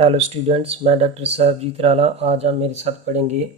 Hello students, मैं doctor Sarabjit राला। आज आप मेरे साथ पढ़ेंगे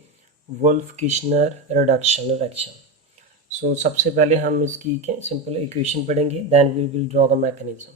वुल्फ-किश्नर रिडक्शन रिएक्शन। सबसे पहले हम इसकी सिंपल इक्वेशन पढ़ेंगे, then we will draw the mechanism.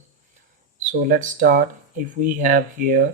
So let's start. If we have here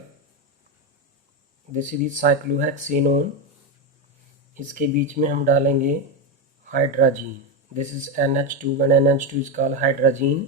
this is cyclohexanone, इसके बीच में हम डालेंगे hydrazine. This is NH2 and NH2 is called hydrazine,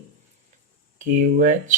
KOH,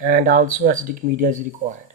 and also acidic media is required.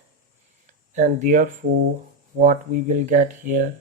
And therefore what we will get here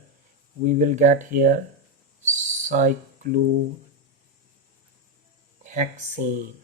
cyclohexane,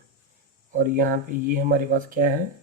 और यहाँ पे ये हमारे पास क्या है,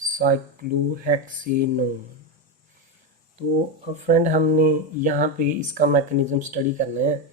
साइक्लोहेक्सेनोन। तो अब फ्रेंड हमने यहाँ पे इसका मैकेनिज्म स्टडी करना है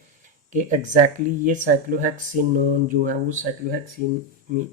कि एग्जैक्टली ये साइक्लोहेक्सेनोन जो है वो साइक्लोहेक्सेन में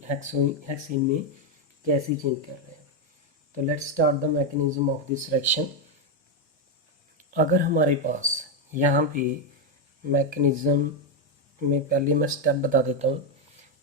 कैसे चेंज कर रहे हैं। तो let's start the mechanism of this reaction. अगर हमारे पास यहाँ पे मैकेनिज्म में पहले मैं स्टेप बता देता हूँ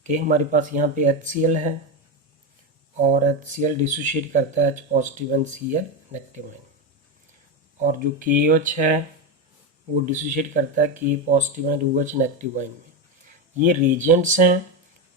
कि हमारे पास यहाँ पे HCl है और HCl डिसोशिएट करता है H positive and Cl negative ion, और जो KOH है वो डिसोशिएट करता है K positive and OH negative ion में। ये रिएजेंट्स हैं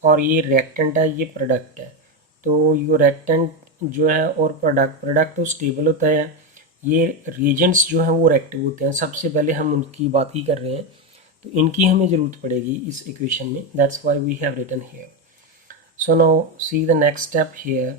और ये रिएक्टेंट है, ये प्रोडक्ट है। तो ये रिएक्टेंट जो है और प्रोडक्ट तो स्टेबल होता है, ये रिएजेंट्स जो हैं वो रिएक्टिव होते हैं। सबसे पहले हम उनकी बात ही कर रहे हैं, तो इनकी हमें ज़रूरत पड़ेगी इस इक्वेशन में। That's why we have written here. So now see the next step here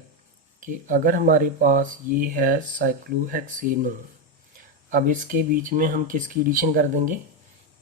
कि अगर हमारे पास ये है साइक्लोहेक्सेनोन, अब इसके बीच में हम किसकी एडिशन कर देंगे,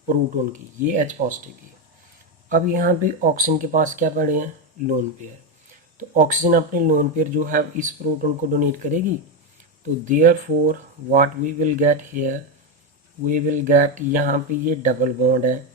प्रोटॉन की, ये H पॉजिटिव की। अब यहाँ पे ऑक्सीजन के पास क्या पड़े हैं, लोन पेयर। तो ऑक्सीजन अपनी लोन पेयर जो है इस प्रोटॉन को डोनेट करेगी। तो therefore what we will get here, we will get, यहाँ पे ये डबल बॉन्ड है,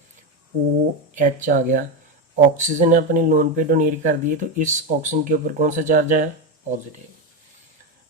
OH आ गया। ऑक्सीजन ने अपनी लोन पेयर डोनेट कर दिए, तो इस ऑक्सीजन के ऊपर कौन सा चार्ज है, positive.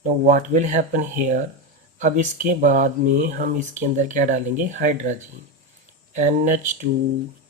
Now what will happen here, अब इसके बाद में हम इसके अंदर क्या डालेंगे, hydrogen, NH2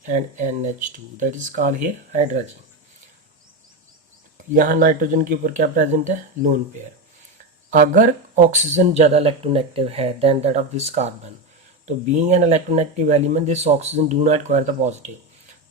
and NH2, that is called here hydrogen. यहाँ नाइट्रोजन के ऊपर क्या प्रेजेंट है, लोन पेयर। अगर ऑक्सीजन ज़्यादा इलेक्ट्रोनेगेटिव है then that of this carbon, तो being an electronegative element this oxygen do not require the positive,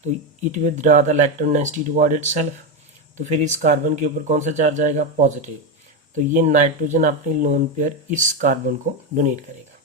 तो it withdraw the electronegativity toward itself. तो फिर इस कार्बन के ऊपर कौन सा चार्ज आएगा, पॉजिटिव। तो ये नाइट्रोजन अपनी लोन पेयर इस कार्बन को डोनेट करेगा।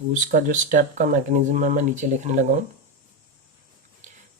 तो उसका जो स्टेप का मैकेनिज्म है मैं नीचे लिखने लगा हूँ।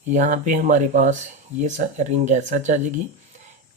यहाँ पे हमारे पास ये रिंग ऐसा आ जाएगी,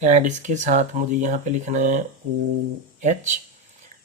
एंड इसके साथ मुझे यहाँ पे लिखना है OH,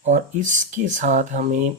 और इसके साथ हमें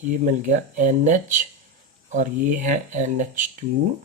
ये मिल गया NH, और ये है NH2,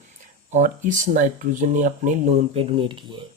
और इस नाइट्रोजन ने अपने लोन पे डोनेट किए हैं।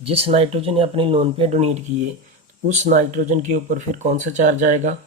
जिस नाइट्रोजन ने अपने लोन पे डोनेट किए, उस नाइट्रोजन के ऊपर फिर कौन सा चार्ज आएगा,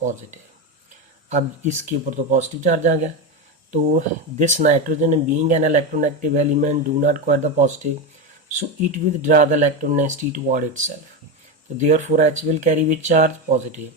पॉजिटिव। अब इसके ऊपर तो पॉजिटिव चार्ज आ गया, तो this nitrogen being an electronegative element do not require the positive, so it withdraw the electronegativity toward itself, तो therefore H will carry with charge positive।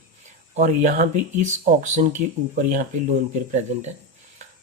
और यहाँ पे इस ऑक्सीजन के ऊपर यहाँ पे लोन पेयर प्रेजेंट है,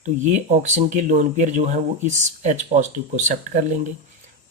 तो ये ऑक्सीजन के लोन पेयर जो है वो इस H पॉजिटिव को एक्सेप्ट कर लेंगे।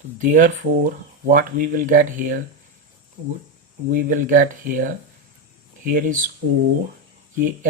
तो therefore what we will get here, we will get here is O, ये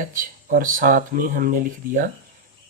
H, और साथ में हमने लिख दिया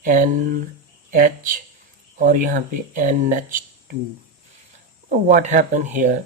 NH, और यहाँ पे NH2। What happen here,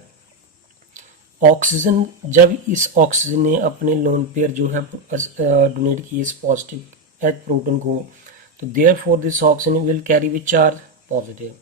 oxygen, जब इस ऑक्सीजन ने अपने लोन पेयर जो है डोनेट किए इस पॉजिटिव H प्रोटॉन को, तो therefore this oxygen will carry with charge positive.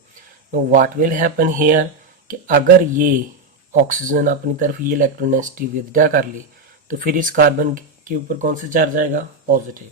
तो व्हाट विल हैपन हियर कि अगर ये ऑक्सीजन अपनी तरफ ये इलेक्ट्रोनेगेटिविटी विथड्रॉ कर ले, तो फिर इस कार्बन के ऊपर कौन सा चार्ज आएगा, positive.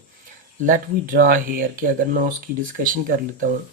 Let we draw here कि अगर मैं उसकी डिस्कशन कर लेता हूँ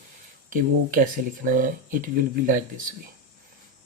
कि वो कैसे लिखना है, it will be like this way.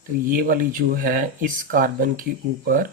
तो ये वाली जो है इस कार्बन के ऊपर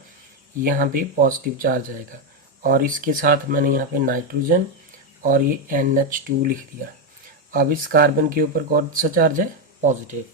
यहाँ पे पॉजिटिव चार्ज आएगा, और इसके साथ मैंने यहाँ पे नाइट्रोजन और ये NH2 लिख दिया। अब इस कार्बन के ऊपर कौन सा चार्ज है, पॉजिटिव।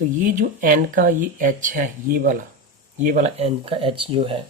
तो ये जो N का ये H है, ये वाला N का H जो है,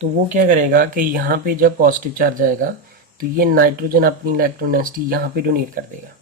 तो वो क्या करेगा कि यहाँ पे जब पॉजिटिव चार्ज आएगा तो ये नाइट्रोजन अपनी इलेक्ट्रोनेगेटिविटी यहाँ पे डोनेट कर देगा।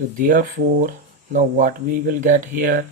So therefore now what we will get here,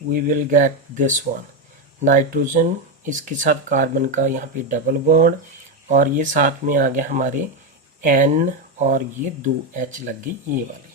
we will get this one, nitrogen इसके साथ कार्बन का यहाँ पे डबल बॉन्ड, और ये साथ में आ गया हमारे N, और ये 2 H लग गई ये वाली।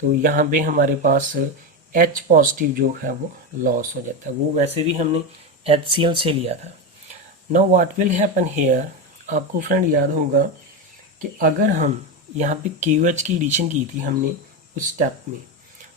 तो यहाँ पे हमारे पास H पॉजिटिव जो है वो लॉस हो जाता है, वो वैसे भी हमने HCl से लिया था। Now what will happen here, आपको फ्रेंड याद होगा कि अगर हम यहाँ पे KOH की एडिशन की थी हमने उस स्टेप में,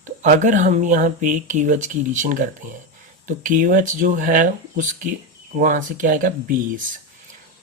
तो अगर हम यहाँ पे KOH की एडिशन करते हैं तो KOH जो है उसके वहाँ से क्या आएगा, बेस।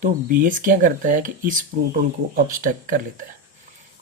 तो बेस क्या करता है कि इस प्रोटॉन को ऑब्स्ट्रैक्ट कर लेता है।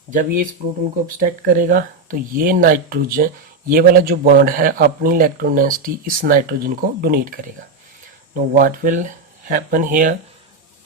जब ये इस प्रोटॉन को ऑब्स्ट्रैक्ट करेगा तो ये नाइट्रोजन, ये वाला जो बॉन्ड है अपनी इलेक्ट्रोनेगेटिविटी इस नाइट्रोजन को डोनेट करेगा। Now what will happen here,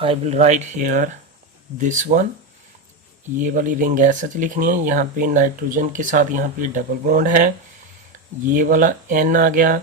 I will write here this one, ये वाली रिंग ऐसा लिखनी है। यहाँ पे नाइट्रोजन के साथ यहाँ पे डबल बॉन्ड है, ये वाला N आ गया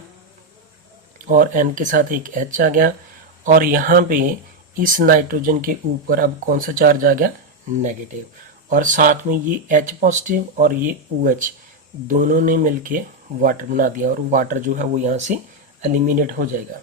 और N के साथ एक H आ गया, और यहाँ पे इस नाइट्रोजन के ऊपर अब कौन सा चार्ज आ गया, नेगेटिव, और साथ में ये H पॉजिटिव और ये OH दोनों ने मिलके वाटर बना दिया, और वाटर जो है वो यहाँ से एलिमिनेट हो जाएगा।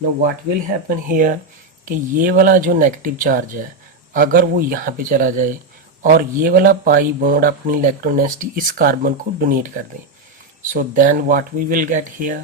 Now what will happen here कि ये वाला जो नेगेटिव चार्ज है अगर वो यहाँ पे चला जाए और ये वाला पाई बॉन्ड अपनी इलेक्ट्रोनेगेटिविटी इस कार्बन को डोनेट कर दें, so then what we will get here,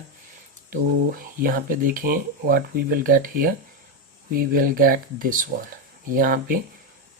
तो यहाँ पे देखें what we will get here, we will get this one, यहाँ पे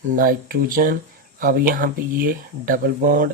नाइट्रोजन, अब यहाँ पे ये डबल बॉन्ड,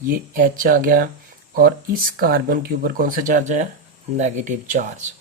ये H आ गया, और इस कार्बन के ऊपर कौन सा चार्ज आया, नेगेटिव चार्ज,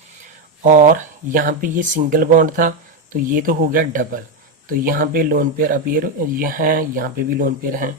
और यहाँ पे ये सिंगल बॉन्ड था तो ये तो हो गया डबल, तो यहाँ पे लोन पेयर अपीयर ये हैं, यहाँ पे भी लोन पेयर हैं।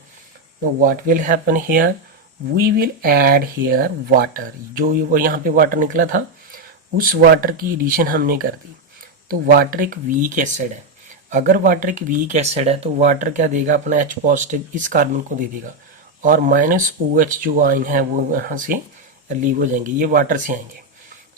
तो what will happen here, we will add here water, जो वो यहाँ पे वाटर निकला था उस वाटर की एडिशन हमने कर दी। तो वाटर एक वीक एसिड है, अगर वाटर एक वीक एसिड है तो वाटर क्या देगा, अपना H पॉजिटिव इस कार्बन को दे देगा, और -OH जो आयन है वो यहाँ से लीव हो जाएंगे, ये वाटर से आएंगे।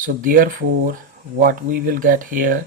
So therefore what we will get here,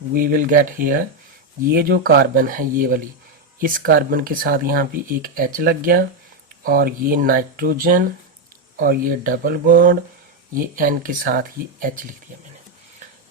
we will get here, ये जो कार्बन है ये वाली, इस कार्बन के साथ यहाँ पे एक H लग गया, और ये नाइट्रोजन, और ये डबल बॉन्ड, ये N के साथ ये H लिख दिया मैंने।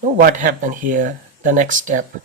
No what happen here, the next step,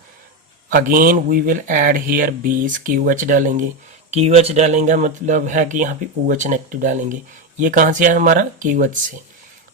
again we will add here base, KOH डालेंगे, KOH डालेंगे मतलब है कि यहाँ पे OH नेगेटिव डालेंगे, ये कहाँ से आया हमारा, KOH से,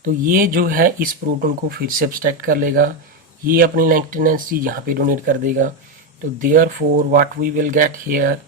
तो ये जो है इस प्रोटॉन को फिर से सब्सट्रैक्ट कर लेगा, ये अपनी इलेक्ट्रोनेगेटिविटी यहाँ पे डोनेट कर देगा। तो therefore what we will get here,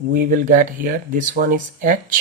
we will get here this one is H,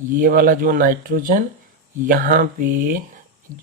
ये वाला जो नाइट्रोजन यहाँ पे,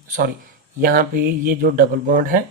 सॉरी यहाँ पे ये जो डबल बॉन्ड है,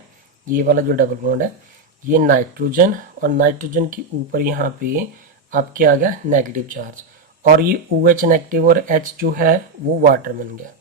ये वाला जो डबल बॉन्ड है ये नाइट्रोजन, और नाइट्रोजन के ऊपर यहाँ पे अब क्या आ गया, नेगेटिव चार्ज, और ये OH नेगेटिव और H जो है वो वाटर बन गया,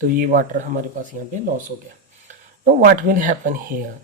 तो ये वाटर हमारे पास यहाँ पे लॉस हो गया। तो व्हाट विल हैपन हियर,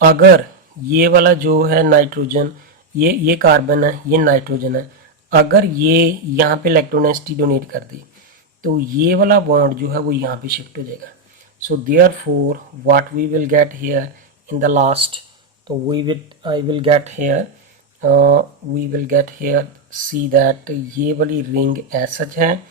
अगर ये वाला जो है नाइट्रोजन, ये कार्बन है, ये नाइट्रोजन है, अगर ये यहाँ पे इलेक्ट्रोनेगेटिविटी डोनेट कर दी तो ये वाला बॉन्ड जो है वो यहाँ पे शिफ्ट हो जाएगा। So therefore what we will get here in the last, तो I will get here, we will get here, see that ये वाली रिंग एसएच है,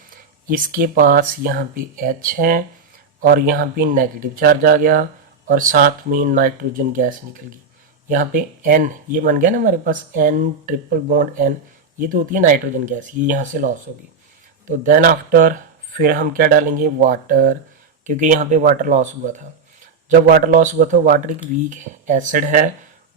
इसके पास यहाँ पे H है, और यहाँ पे नेगेटिव चार्ज आ गया, और साथ में नाइट्रोजन गैस निकल गई, यहाँ पे N ये बन गया ना हमारे पास, N ट्रिपल बॉन्ड N, ये तो होती है नाइट्रोजन गैस, ये यहाँ से लॉस होगी। तो देन आफ्टर फिर हम क्या डालेंगे, वाटर, क्योंकि यहाँ पे वाटर लॉस हुआ था, जब वाटर लॉस हुआ था वाटर एक वीक एसिड है,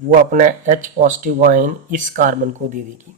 वो अपना H पॉजिटिव आयन इस कार्बन को दे देगी।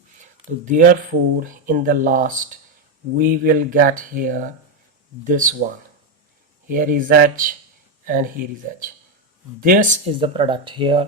तो therefore in the last we will get here this one, here is H and here is H, this is the product here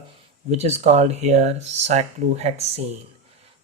which is called here cyclohexane.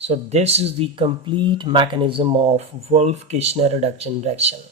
So this is the complete mechanism of Wolff-Kishner reduction reaction.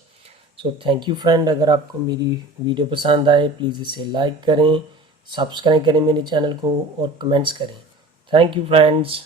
So thank you friend, अगर आपको मेरी video पसंद आए please इसे like करें, subscribe करें मेरे channel को, और कमेंट्स करें। Thank you friends.